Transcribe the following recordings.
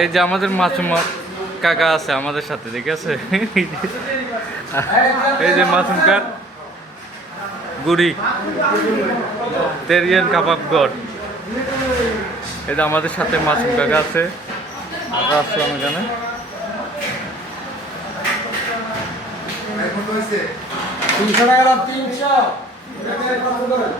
এই যে আমাদের মাসুম কাকা আছে আমাদের সাথে, ঠিক আছে? এই যে মাসুম কাক গুড়ি তেরিয়ান কাবাব গড়, এই যে আমাদের সাথে মাসুম কাকা আছে, আমরা আসলাম এখানে।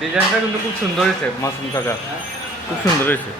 ডিজাইনটা কিন্তু খুব সুন্দর হয়েছে মাসুম কাকা, খুব সুন্দর হয়েছে।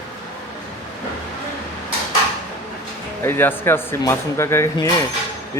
এই যে আজকে আসছি মাসুম কাকাকে নিয়ে,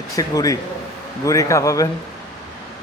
ইচ্ছে গুড়ি গুড়ি খাওয়াবেন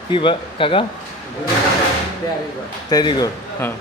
কি বা কাকা? তেরিগড়, হ্যাঁ।